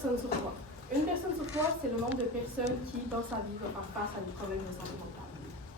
personne sur trois. Une personne sur trois, c'est le nombre de personnes qui, dans sa vie, vont faire face à des problèmes de santé mentale.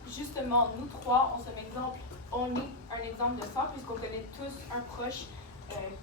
Justement, nous trois, on est un exemple de ça, puisqu'on connaît tous un proche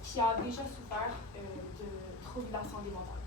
qui a déjà souffert de troubles de la santé mentale.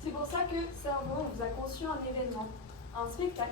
C'est pour ça que Cerveau vous a conçu un événement, un spectacle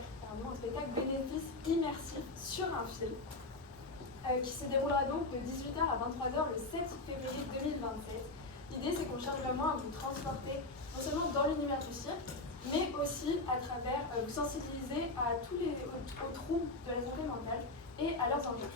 bénéfice immersif sur un fil, qui se déroulera donc de 18h à 23h le 7 février 2027. L'idée, c'est qu'on cherche vraiment à vous transporter non seulement dans l'univers du cirque, mais aussi à travers vous sensibiliser aux troubles de la santé mentale et à leurs enjeux.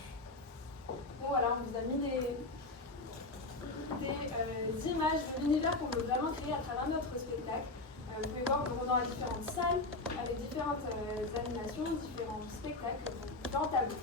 Bon voilà, on vous a mis des images de l'univers qu'on veut vraiment créer à travers notre spectacle. Vous pouvez voir qu'on est dans les différentes salles, avec différentes animations, différents spectacles, différents tableaux.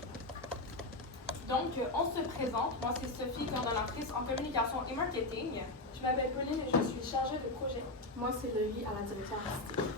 Donc, on se présente. Moi, c'est Sophie, coordonnatrice en communication et marketing. Je m'appelle Pauline et je suis chargée de projet. Moi, c'est Laurie à la direction artistique.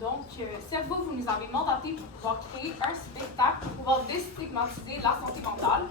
Donc, Cerveau, vous nous avez mandaté pour pouvoir créer un spectacle pour pouvoir déstigmatiser la santé mentale,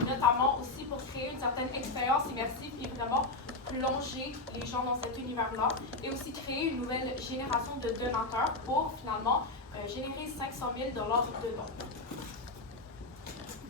notamment aussi pour créer une certaine expérience immersive et vraiment plonger les gens dans cet univers-là, et aussi créer une nouvelle génération de donateurs pour finalement générer 500 000 $ de dons.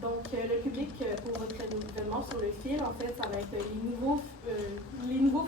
Donc, le public pour votre événement sur le fil, en fait, ça va être les nouveaux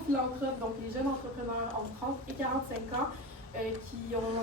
philanthropes, donc les jeunes entrepreneurs entre 30 et 45 ans qui ont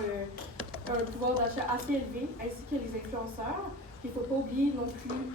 un pouvoir d'achat assez élevé, ainsi que les influenceurs. Il ne faut pas oublier non plus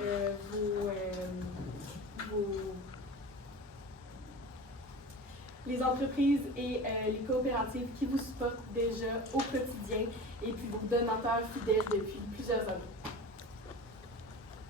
les entreprises et les coopératives qui vous supportent déjà au quotidien, et puis vos donateurs fidèles depuis plusieurs années.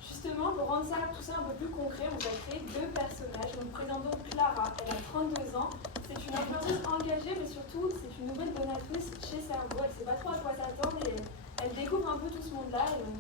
Justement, pour rendre tout ça un peu plus concret, on a créé deux personnages. Nous présentons Clara, elle a 32 ans. C'est une influenceuse engagée, mais surtout, c'est une nouvelle donatrice chez Cerveau. Elle ne sait pas trop à quoi s'attendre et elle découvre un peu tout ce monde-là. Et donc,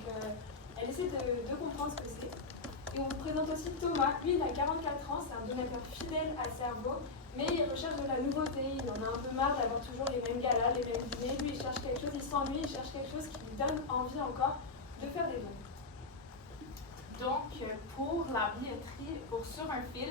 elle essaie de comprendre ce que c'est. Et on vous présente aussi Thomas. Lui, il a 44 ans, c'est un donateur fidèle à Cerveau, mais il recherche de la nouveauté. Il en a un peu marre d'avoir toujours les mêmes galas, les mêmes dîners. Lui, il cherche quelque chose, il s'ennuie, il cherche quelque chose qui lui donne envie encore de faire des dons. Donc, pour la billetterie, pour Sur un fil,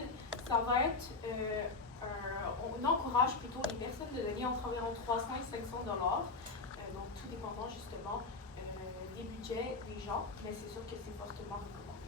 ça va être, on encourage plutôt les personnes de donner entre environ 300 et 500 $, donc tout dépendant justement des budgets des gens, mais c'est sûr que c'est fortement recommandé.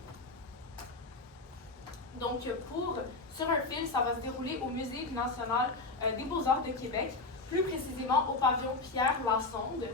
Donc, pour Sur un fil, ça va se dérouler au Musée national des Beaux-Arts de Québec, plus précisément au pavillon Pierre Lassonde,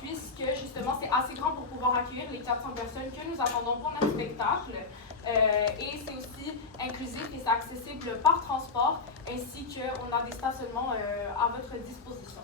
puisque justement c'est assez grand pour pouvoir accueillir les 400 personnes que nous attendons pour notre spectacle. Et c'est aussi inclusif et c'est accessible par transport, ainsi qu'on a des stationnements à votre disposition.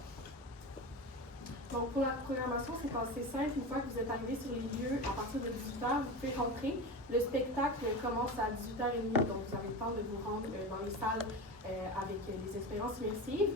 Donc, pour la programmation, c'est assez simple. Une fois que vous êtes arrivé sur les lieux, à partir de 18h, vous pouvez rentrer. Le spectacle commence à 18h30, donc vous avez le temps de vous rendre dans les salles avec les expériences immersives.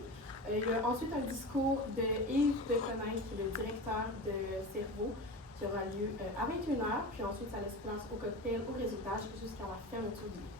Il y a ensuite un discours de Yves Defenêtre, qui est le directeur de Cerveau, qui aura lieu à 21h, puis ensuite ça laisse place au cocktail, au réseautage, jusqu'à la fermeture du lieu.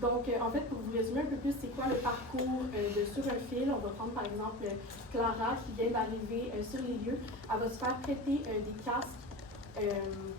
Donc, en fait, pour vous résumer un peu plus, c'est quoi le parcours de Sur un fil, on va prendre par exemple Clara qui vient d'arriver sur les lieux. Elle va se faire prêter des casques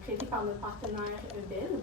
prêtés par notre partenaire Bell.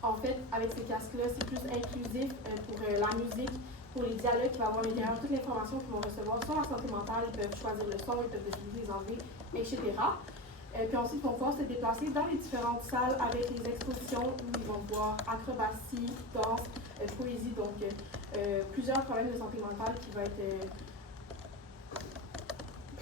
En fait, avec ces casques-là, c'est plus inclusif pour la musique, pour les dialogues qui vont avoir à l'intérieur, toute l'information qu'ils vont recevoir sur la santé mentale, ils peuvent choisir le son, ils peuvent décider de les enlever, etc. Puis ensuite, ils vont pouvoir se déplacer dans les différentes salles avec les expositions où ils vont voir acrobatie, danse, poésie, donc plusieurs problèmes de santé mentale qui vont être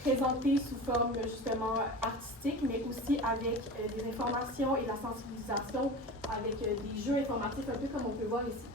présentés sous forme justement artistique, mais aussi avec des informations et de la sensibilisation, avec des jeux informatifs, un peu comme on peut voir ici.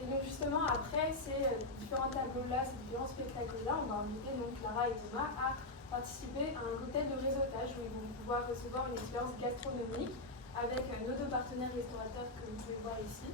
Et donc justement, après ces différents tableaux-là, ces différents spectacles-là, on va inviter donc Clara et Thomas à participer à un cocktail de réseautage où ils vont pouvoir recevoir une expérience gastronomique avec nos deux partenaires restaurateurs que vous pouvez voir ici.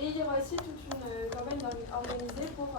Et il y aura aussi toute une campagne organisée pour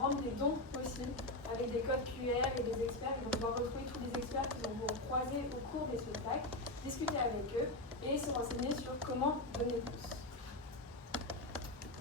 rendre des dons possibles avec des codes QR et des experts. Ils vont pouvoir retrouver tous les experts qu'ils vont pouvoir croiser au cours des spectacles, discuter avec eux et se renseigner sur comment donner plus.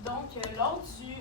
Donc, lors du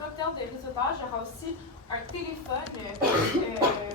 cocktail de réseautage, il y aura aussi un téléphone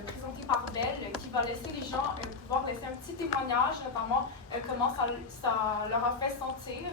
présenté par Bell qui va laisser les gens pouvoir laisser un petit témoignage, notamment comment ça leur a fait sentir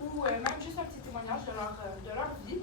ou même juste un petit témoignage de leur vie.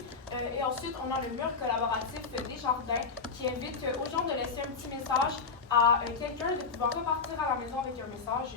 Et ensuite, on a le mur collaboratif Desjardins qui invite aux gens de laisser un petit message à quelqu'un, de pouvoir repartir à la maison avec un message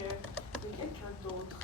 de quelqu'un d'autre.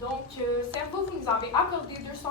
Donc, Cerveau, vous nous avez accordé 200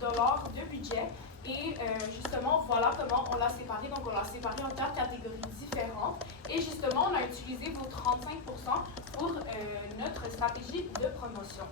000 $ de budget et justement, voilà comment on l'a séparé. Donc, on l'a séparé en 4 catégories différentes. Et justement, on a utilisé vos 35 % pour notre stratégie de promotion.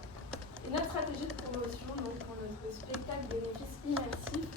Et notre stratégie de promotion, donc pour notre spectacle bénéfice immersif,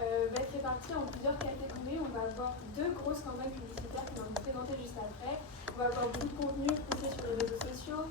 va être répartie en plusieurs catégories. On va avoir 2 grosses campagnes publicitaires qu'on va vous présenter juste après. On va avoir beaucoup de contenu poussé sur les réseaux sociaux,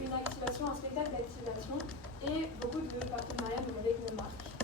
une activation, un spectacle d'activation et beaucoup de partenariats avec nos marques.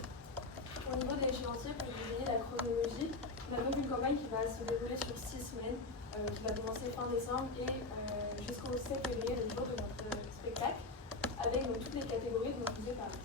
Au niveau de l'échéancier, pour vous ayez la chronologie, on a donc une campagne qui va se dérouler sur 6 semaines, qui va commencer fin décembre et jusqu'au 7 février, le jour de notre spectacle, avec donc, toutes les catégories dont je vous ai parlé.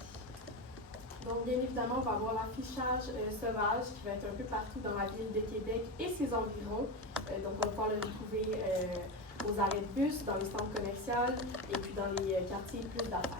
Donc, bien évidemment, on va avoir l'affichage sauvage qui va être un peu partout dans la ville de Québec et ses environs. Donc, on va pouvoir le retrouver aux arrêts de bus, dans les centres commerciaux et puis dans les quartiers plus d'affaires.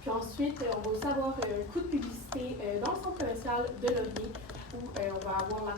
Puis ensuite, on va aussi avoir un coup de publicité dans le centre commercial de Laurier où on va avoir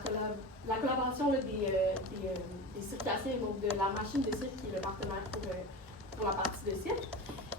la collaboration des circassiens, donc de la machine de cirque qui est le partenaire pour la partie de cirque.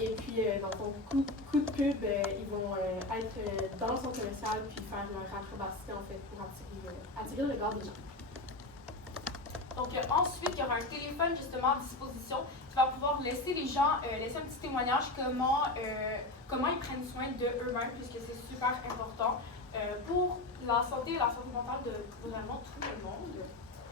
Et puis, dans ton coup de pub, ils vont être dans le centre commercial puis faire leur acrobatie en fait pour attirer le regard des gens. Donc ensuite, il y aura un téléphone justement à disposition qui va pouvoir laisser les gens laisser un petit témoignage comment ils prennent soin d'eux-mêmes puisque c'est super important pour la santé et la santé mentale de vraiment tout le monde.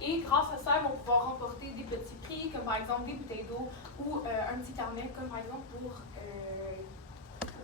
Et grâce à ça, ils vont pouvoir remporter des petits prix comme par exemple des bouteilles d'eau ou un petit carnet comme par exemple pour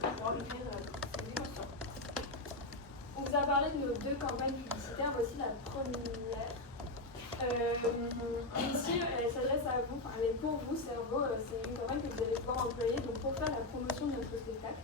pouvoir écrire ses émotions. On vous a parlé de nos 2 campagnes publicitaires. Voici la première. Ici, elle s'adresse à vous, enfin, elle est pour vous, Cerveau. C'est une campagne que vous allez pouvoir employer donc, pour faire la promotion de notre spectacle.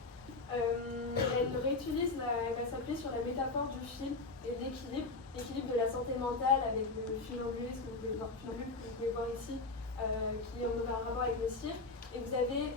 Elle réutilise, elle va s'appuyer sur la métaphore du fil et de l'équilibre de la santé mentale avec le funambulisme que vous pouvez voir ici, qui en a un rapport avec le cirque. Et vous avez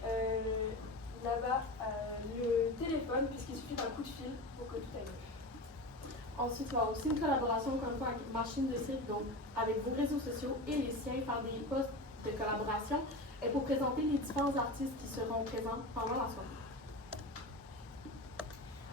là-bas le téléphone, puisqu'il suffit d'un coup de fil pour que tout aille mieux. Ensuite, il va y avoir aussi une collaboration, encore une fois, avec Machine de cirque, donc avec vos réseaux sociaux et les siens, faire des posts de collaboration et pour présenter les différents artistes qui seront présents pendant la soirée.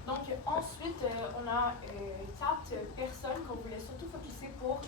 Donc ensuite, on a 4 personnes qu'on voulait surtout focuser pour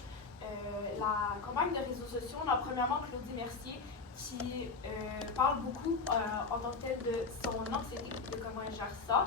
la campagne de réseaux sociaux. On a premièrement Claudie Mercier qui parle beaucoup en tant que telle de son anxiété, de comment elle gère ça.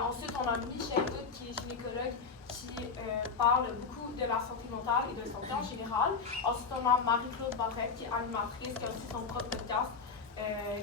Ensuite, on a Michel Hood qui est gynécologue qui parle beaucoup de la santé mentale et de santé en général. Ensuite, on a Marie-Claude Barrette qui est animatrice, qui a aussi son propre podcast,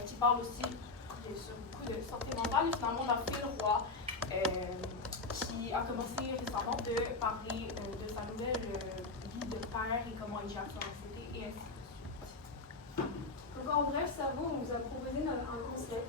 qui parle aussi beaucoup de santé mentale. Et finalement, on a Phil Roy qui a commencé récemment de parler de sa nouvelle vie de père et comment il gère son anxiété et ainsi de suite. Donc en bref, Cerveau, on vous a proposé un concept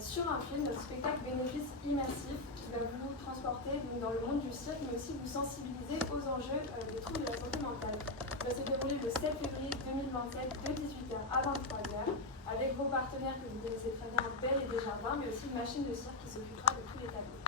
sur un film, notre spectacle bénéfice immersif qui va vous transporter dans le monde du cirque, mais aussi vous sensibiliser aux enjeux des troubles de la santé mentale. Il va se dérouler le 7 février 2027 de 18h à 23h avec vos partenaires que vous connaissez très bien, Bell et Desjardins, mais aussi une machine de cirque qui s'occupera de tous les tableaux.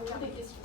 On a des questions.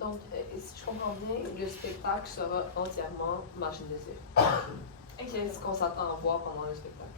Donc, si je comprends bien, le spectacle sera entièrement machine de cirque. Qu'est-ce qu'on s'attend à voir pendant le spectacle?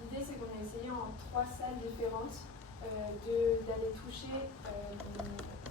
L'idée, c'est qu'on a essayé en 3 salles différentes d'aller toucher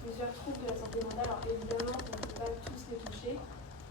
plusieurs troubles de la santé mentale. Alors évidemment, on ne peut pas tous les toucher.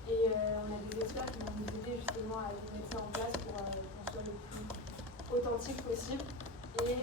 Et on a des experts qui vont nous aider justement à mettre ça en place pour qu'on soit le plus authentique possible. Et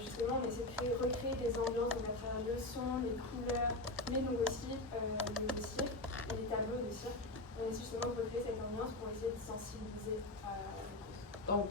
justement, on essaie de recréer des ambiances à travers le son, les couleurs, mais donc aussi le cirque et les tableaux de cirque. On essaie justement de recréer cette ambiance pour essayer de sensibiliser à la cause. Donc,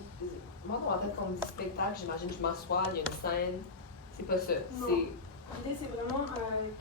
moi, dans ma tête, quand on me dit spectacle, j'imagine que je m'assois, il y a une scène. C'est pas ça. L'idée, c'est vraiment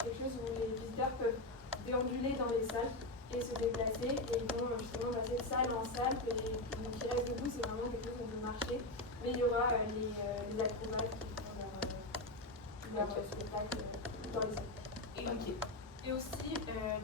quelque chose où les visiteurs peuvent déambuler dans les salles et se déplacer. Et ils vont justement passer de salle en salle. Et qui reste debout, c'est vraiment quelque chose où on peut marcher. Mais Mais il y aura les acrobates qui font leur spectacle dans les salles. Et aussi,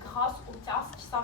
grâce au casque, ça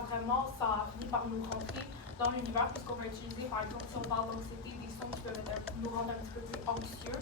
finit par nous rentrer dans l'univers, puisqu'on va utiliser, par exemple, si on parle d'anxiété, des sons qui peuvent nous rendre un petit peu plus anxieux,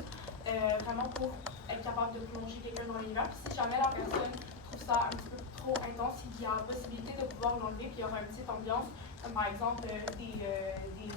vraiment pour être capable de plonger quelqu'un dans l'univers. Puis si jamais la personne trouve ça un petit peu trop intense, il y a la possibilité de pouvoir l'enlever, puis il y aura une petite ambiance, comme par exemple des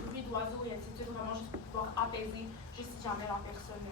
bruits d'oiseaux et ainsi de suite, vraiment juste pour pouvoir apaiser, juste si jamais la personne...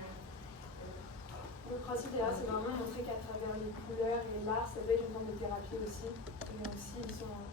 Le principe là, c'est vraiment montrer qu'à travers les couleurs et l'art, ça peut être une forme de thérapie aussi. Et aussi, ils ont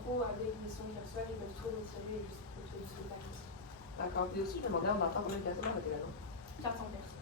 trop, avec les sons qu'ils reçoivent, ils peuvent trop retirer et juste profiter du spectacle. D'accord. Puis aussi, je me demandais, on entend combien de personnes à côté là-dedans? 400 personnes.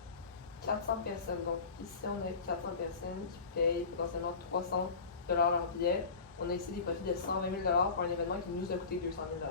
400 personnes. Donc, ici, on a 400 personnes qui payent potentiellement 300 $ leur billet. On a ici des profits de 120 000 $ pour un événement qui nous a coûté 200 000 $.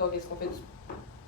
Donc, est-ce qu'on fait du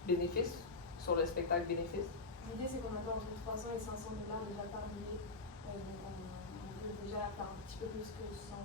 bénéfice sur le spectacle bénéfice? L'idée, c'est qu'on attend entre 300 et 500 $ déjà par billet. Donc, on peut déjà faire un petit peu plus que 120.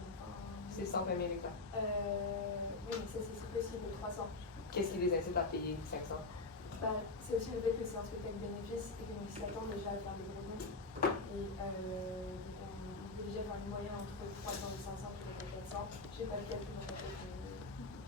C'est 120 000 $. Oui, mais ça, c'est possible, 300. Qu'est-ce qui les incite à payer 500? C'est aussi le fait que c'est un spectacle bénéfice et qu'ils s'attendent déjà à faire des gros nombres. Et donc on peut déjà faire une moyenne entre 300 et 500 pour les 400. Je n'ai pas le calcul dans ma tête,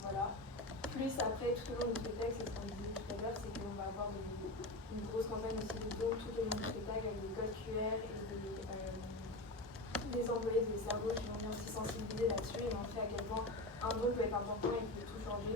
voilà. Plus après, tout au long du spectacle, c'est ce qu'on disait tout à l'heure, c'est qu'on va avoir une grosse campagne aussi de dons tout au long du spectacle avec des codes QR et des employés des cerveaux qui vont venir aussi sensibiliser là-dessus et montrer à quel point un don peut être important et peut tout changer.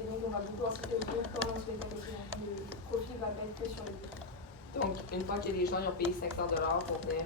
Et donc on va beaucoup inciter aux dons pendant le spectacle aussi. Donc le profit va pas être que sur les dons. Donc, une fois que les gens ils ont payé 500 $ pour venir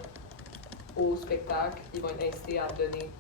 au spectacle, ils vont être incités à donner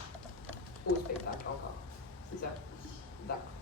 au spectacle encore. C'est ça? D'accord.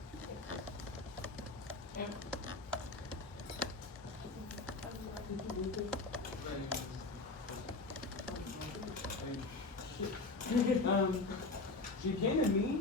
J'ai bien aimé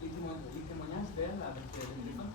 les témoignages d'elle avec l'éléphant.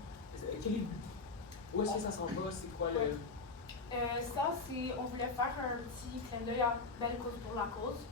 Où est-ce que ça s'en va? C'est quoi le... On voulait faire un petit clin d'œil à Belle Cause pour la Cause,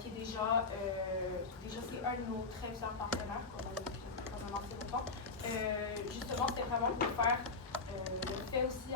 qui est déjà c'est un de nos très fiers partenaires qu'on a depuis pendant assez longtemps. Justement, c'était vraiment pour faire le fait aussi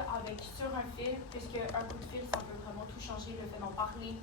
sur un fil, puisque un coup de fil, ça peut vraiment tout changer, le fait d'en parler,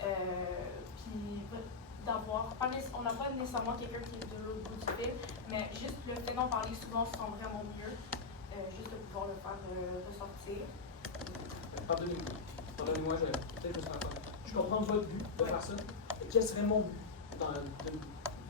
puis d'avoir, on n'a pas nécessairement quelqu'un qui est de l'autre bout du fil, mais juste le fait d'en parler souvent se sent vraiment mieux, juste de pouvoir le faire ressortir. Pardonnez-moi, peut-être que je comprends votre but de faire ça. Quel serait mon but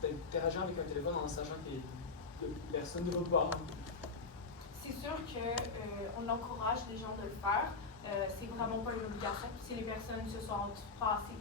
d'interagir avec un téléphone en sachant que personne ne va le voir? C'est sûr qu'on encourage les gens de le faire. C'est vraiment pas une obligation. Si les personnes se sentent pas assez,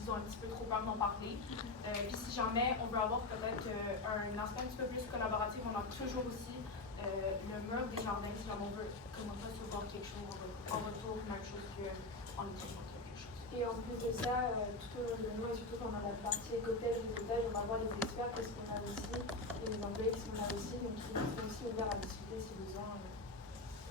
ils ont un petit peu trop peur d'en parler. Puis si jamais on veut avoir peut-être un aspect un petit peu plus collaboratif, on a toujours aussi le mur des jardins, si jamais on veut recevoir quelque chose en retour, même chose qu'en écrivant quelque chose. Et en plus de ça, tout au long de nous, et surtout pendant la partie éco-thèse, réseautage, on va voir les experts parce qu'on a aussi, et les employés qui sont là aussi, donc ils sont aussi ouverts à discuter si besoin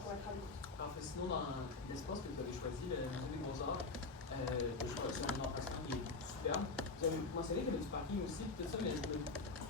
pour être à l'écoute. Parfait. Sinon, dans l'espace que vous avez choisi, le Musée des Beaux-Arts, je crois que c'est un emplacement qui est superbe. Vous avez mentionné qu'il y avait du parking aussi, tout ça, mais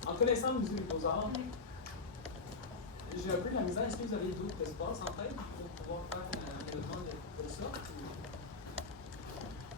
en connaissant le Musée des Beaux-Arts, j'ai un peu de la misère. Est-ce que vous avez d'autres espaces en tête pour pouvoir faire un événement de ça?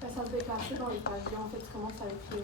Ça se déclenche dans les pavillons. En fait, tu commences avec le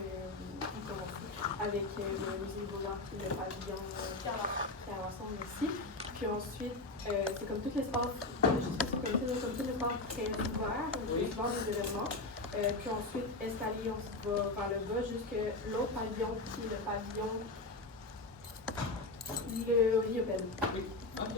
Musée des Beaux-Arts, puis le pavillon Pierre-Lassonde aussi. Puis ensuite, c'est comme tout l'espace, juste pour comme tout l'espace très ouvert, donc souvent des événements. Puis ensuite, escalier, on se va vers le bas jusqu'à l'autre pavillon, qui est le pavillon Riopelle. Oui, ok.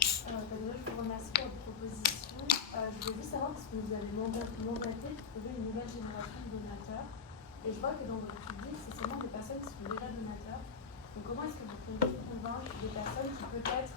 Je vous remercie pour votre proposition. Je voulais juste savoir parce que vous avez mandaté de trouver une nouvelle génération de donateurs. Et je vois que dans votre public, c'est seulement des personnes qui sont déjà donateurs. Donc comment est-ce que vous pouvez convaincre des personnes qui peut-être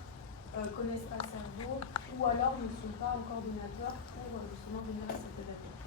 connaissent pas Cerveau ou alors ne sont pas encore donateurs pour justement venir à cette événement?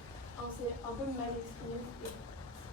C'est un peu mal exprimé,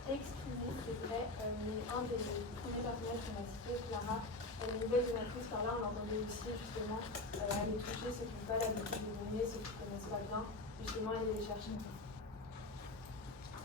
c'est vrai, mais un des premiers personnages qu'on a cité, Clara, elle est nouvelle donatrice, par là on l'entendait aussi justement aller toucher ceux qui n'ont pas l'habitude de donner, ceux qui ne connaissent pas bien, justement aller les chercher. Ça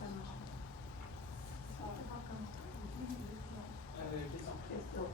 marche. Question.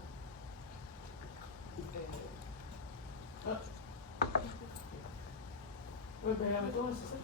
Ouais, ben, admettons, c'est ça.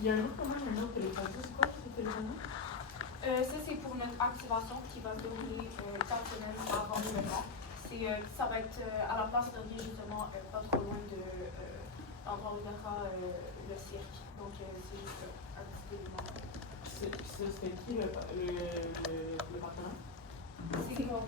Il y a un autre, quand même, un autre téléphone. C'est quoi ce téléphone? Ça, c'est pour notre activation qui va se dérouler 4 semaines avant l'événement. Ça va être à la place de justement pas trop loin de l'endroit où il y aura le cirque. Donc, c'est juste un petit événement. C'était qui le partenaire? C'est quoi?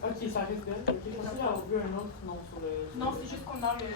Ok, ça risque d'elle. Ok, je pensais avoir vu un autre nom sur le. Non, c'est juste qu'on a le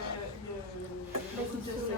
site de sur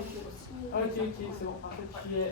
Ok, c'est bon. En fait, puis,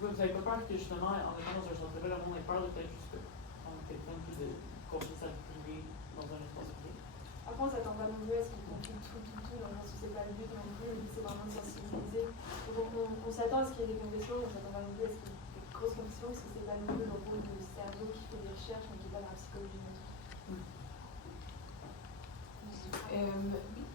vous n'avez pas peur que justement, en étant dans un centre-ville, le monde ait peur de peut-être juste prendre quelqu'un plus de confier sa vie privée dans un espace privé? Après, on s'attend pas non plus à ce qu'ils confient tout, dans le sens où c'est pas le but non plus, le but c'est vraiment de sensibiliser. Donc on s'attend à ce qu'il y ait des confessions, on s'attend pas non plus à ce qu'il y ait des grosses confessions, parce que c'est pas non plus le rôle du cerveau qui fait des recherches, mais qui est pas dans la psychologie.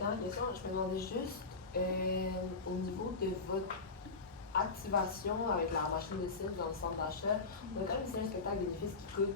Dans la question, je me demandais juste au niveau de votre activation avec la machine de cirque dans le centre d'achat, on a quand même un spectacle bénéfice qui coûte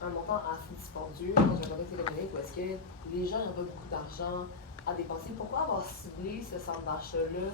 un montant assez dispendieux dans un contexte économique où est-ce que les gens n'ont pas beaucoup d'argent à dépenser. Pourquoi avoir ciblé ce centre d'achat-là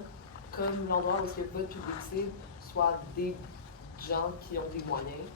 comme l'endroit où est-ce que votre public cible soit des gens qui ont des moyens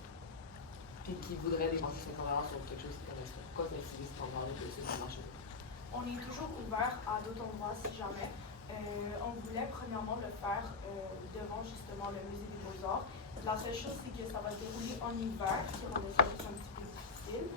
puis qui voudraient dépenser 50$ sur quelque chose qui connaissent pas? Pourquoi vous avez ciblé cet endroit-là de ce centre d'achat? On est toujours ouvert à d'autres endroits si jamais. On voulait premièrement le faire devant justement le musée des Beaux-Arts. La seule chose, c'est que ça va se dérouler en hiver, ce qui rendait ça juste un petit peu difficile.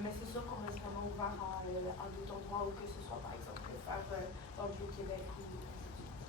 Mais c'est sûr qu'on reste vraiment ouvert à d'autres endroits, ou que ce soit par exemple faire dans le Vieux-Québec ou.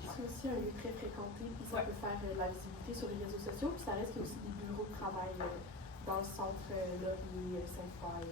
C'est aussi un lieu très fréquenté, puis ça peut faire la visibilité sur les réseaux sociaux, puis ça reste qu'il y a aussi des bureaux de travail dans le centre Laurier, Sainte-Foy,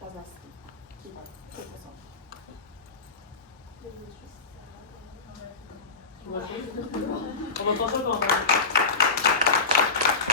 Plaza City, qui est très très centre. On va passer au commentaire.